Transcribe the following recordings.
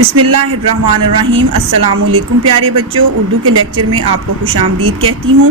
बिस्मिल्लाहिर्रहमानिर्रहीम। अस्सलाम वालेकुम प्यारे बच्चों, उर्दू के लेक्चर में आपको खुशामदीद कहती हूँ।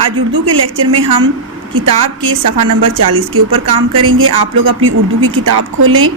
आज उर्दू के लेक्चर में हम किताब के सफ़ा नंबर 40 के ऊपर काम करेंगे। आप लोग अपनी उर्दू की किताब खोलें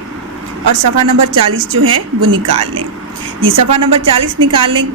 और सफ़ा नंबर 40 जो है वो निकाल लें। जी, सफ़ा नंबर 40 निकाल लें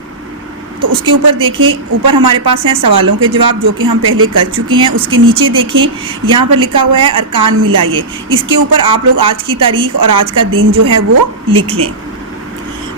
तो उसके ऊपर देखें, ऊपर हमारे पास हैं सवालों के जवाब जो कि हम पहले कर चुके हैं। उसके नीचे देखें, यहाँ पर लिखा हुआ है अरकान मिलाइए। इसके ऊपर आप लोग आज की तारीख़ और आज का दिन जो है वो लिख लें।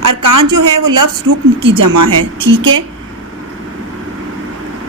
अरकान जो है वो लफ्ज़ रुक्न की जमा है, ठीक है।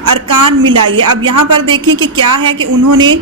अरकान मिलाइए। अब यहाँ पर देखिए कि क्या है कि उन्होंने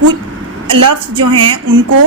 कुछ लफ्ज़ जो हैं उनको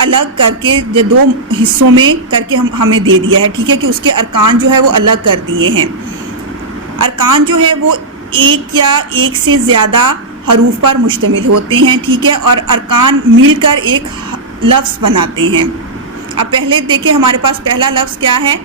अलग करके जो दो हिस्सों में करके हमें दे दिया है, ठीक है, कि उसके अरकान जो है वो अलग कर दिए हैं। अरकान जो है वो एक या एक से ज़्यादा हरूफ पर मुश्तमिल होते हैं, ठीक है, और अरकान मिलकर एक लफ्ज़ बनाते हैं। अब पहले देखें, हमारे पास पहला लफ्ज़ क्या है,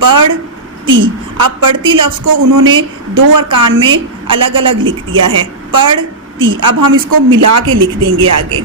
पढ़ती। अब पढ़ती लफ्ज़ को उन्होंने दो अरकान में अलग अलग लिख दिया है, पढ़ती। अब हम इसको मिला के लिख देंगे आगे,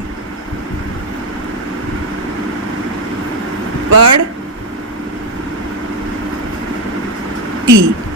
पढ़ती,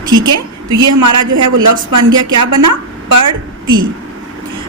ठीक है। तो ये हमारा जो है वो लफ्ज़ बन गया, क्या बना, पढ़ती।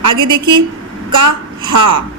आगे देखिए, कहा,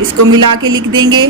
इसको मिला के लिख देंगे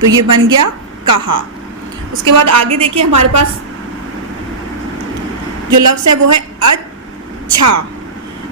तो ये बन गया कहा। उसके बाद आगे देखिए, हमारे पास जो लफ्ज़ है वो है अच्छा।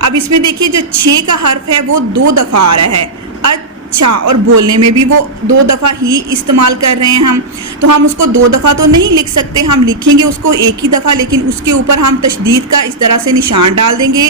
अब इसमें देखिए जो छः का हर्फ है वो दो दफ़ा आ रहा है, अच्छा, और बोलने में भी वो दो दफ़ा ही इस्तेमाल कर रहे हैं हम। तो हम उसको दो दफ़ा तो नहीं लिख सकते, हम लिखेंगे उसको एक ही दफ़ा, लेकिन उसके ऊपर हम तशदीद का इस तरह से निशान डाल देंगे।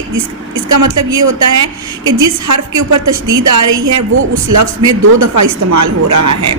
इसका मतलब ये होता है कि जिस हर्फ के ऊपर तशदीद आ रही है वो उस लफ्ज़ में दो दफ़ा इस्तेमाल हो रहा है,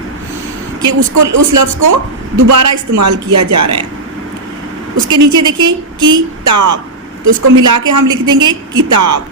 कि उसको उस लफ्ज़ को दोबारा इस्तेमाल किया जा रहा है। उसके नीचे देखें किताब, तो उसको मिला के हम लिख देंगे किताब।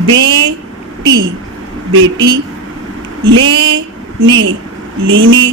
बेटी, बेटी। लेने, लेने।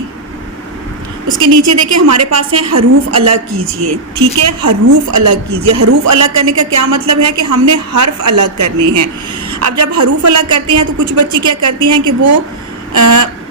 उसके नीचे देखिए हमारे पास है हरूफ अलग कीजिए, ठीक है, हरूफ अलग कीजिए। हरूफ अलग करने का क्या मतलब है कि हमने हर्फ अलग करने हैं। अब जब हरूफ अलग करते हैं तो कुछ बच्चे क्या करते हैं कि वो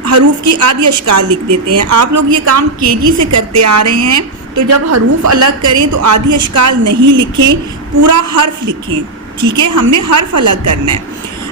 हरूफ की आधी अशकाल लिख देते हैं। आप लोग ये काम केजी से करते आ रहे हैं, तो जब हरूफ अलग करें तो आधी अशकाल नहीं लिखें, पूरा हर्फ लिखें, ठीक है। हमने हर्फ अलग करना है।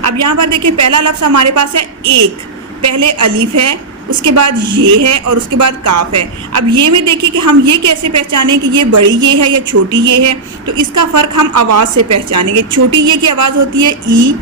अब यहाँ पर देखिए, पहला लफ्ज़ हमारे पास है एक, पहले अलीफ है, उसके बाद ये है और उसके बाद काफ है। अब ये में देखिए कि हम ये कैसे पहचानें कि ये बड़ी ये है या छोटी ये है, तो इसका फ़र्क हम आवाज़ से पहचानेंगे। छोटी ये की आवाज़ होती है ई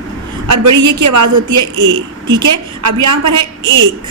और बड़ी ये की आवाज़ होती है ए, ठीक है। अब यहाँ पर है एक,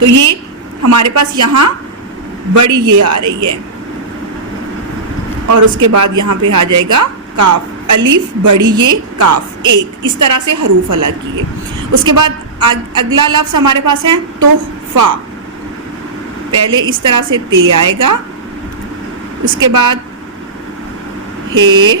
तो ये हमारे पास यहाँ बड़ी ये आ रही है और उसके बाद यहाँ पे आ जाएगा काफ, अलीफ, बड़ी ये, काफ, एक। इस तरह से हरूफ अलग किए। उसके बाद अगला लफ्ज़ हमारे पास है तोहफा। पहले इस तरह से ते आएगा, उसके बाद हे,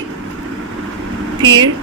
फिर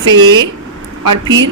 फे और फिर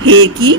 हे की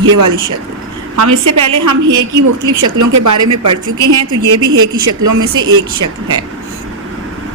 ये वाली शक्ल। हम इससे पहले हम हे की मुख्तलिफ शक्लों के बारे में पढ़ चुके हैं, तो ये भी हे की शक्लों में से एक शक्ल है।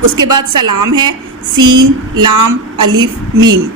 उसके बाद सलाम है, सीन, लाम, अलिफ, मीम।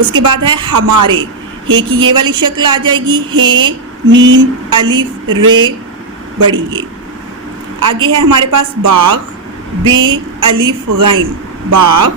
उसके बाद है हमारे, हे की ये वाली शक्ल आ जाएगी, हे, मीम, अलिफ, रे, बड़ी ये। आगे है हमारे पास बाग, बे, अलिफ, गैन, बाग।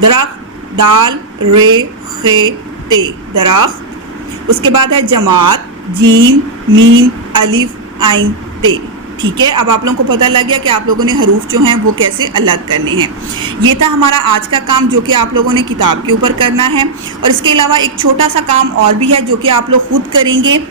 दरख्त, दाल, रे, खे, ते, दरख्त। उसके बाद है जमात, जीम, मीम, अलिफ, आइन, ते, ठीक है। अब आप लोगों को पता लग गया कि आप लोगों ने हरूफ जो हैं वो कैसे अलग करने हैं। ये था हमारा आज का काम जो कि आप लोगों ने किताब के ऊपर करना है। और इसके अलावा एक छोटा सा काम और भी है जो कि आप लोग खुद करेंगे।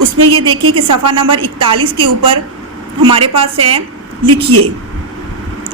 उसमें ये देखें कि सफ़ा नंबर 41 के ऊपर हमारे पास है लिखिए।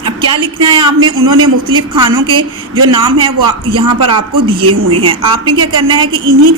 अब क्या लिखना है आपने, उन्होंने मुख्तलिफ खानों के जो नाम हैं वो यहाँ पर आपको दिए हुए हैं। आपने क्या करना है कि इन्हीं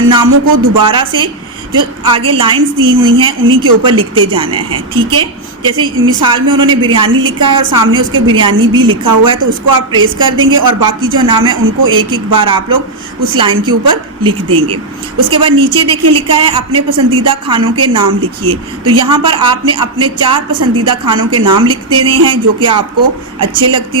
नामों को दोबारा से जो आगे लाइंस दी हुई हैं उन्हीं के ऊपर लिखते जाना है, ठीक है। जैसे मिसाल में उन्होंने बिरयानी लिखा है और सामने उसके बिरयानी भी लिखा हुआ है, तो उसको आप ट्रेस कर देंगे और बाकी जो नाम है उनको एक एक बार आप लोग उस लाइन के ऊपर लिख देंगे। उसके बाद नीचे देखिए लिखा है अपने पसंदीदा खानों के नाम लिखिए। तो यहाँ पर आपने अपने 4 पसंदीदा खानों के नाम लिख देने हैं जो कि आपको अच्छे लगते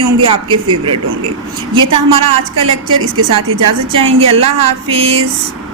होंगे, आपके फेवरेट होंगे। ये था हमारा आज का लेक्चर। इसके साथ इजाज़त चाहेंगे। अल्लाह हाफिज़।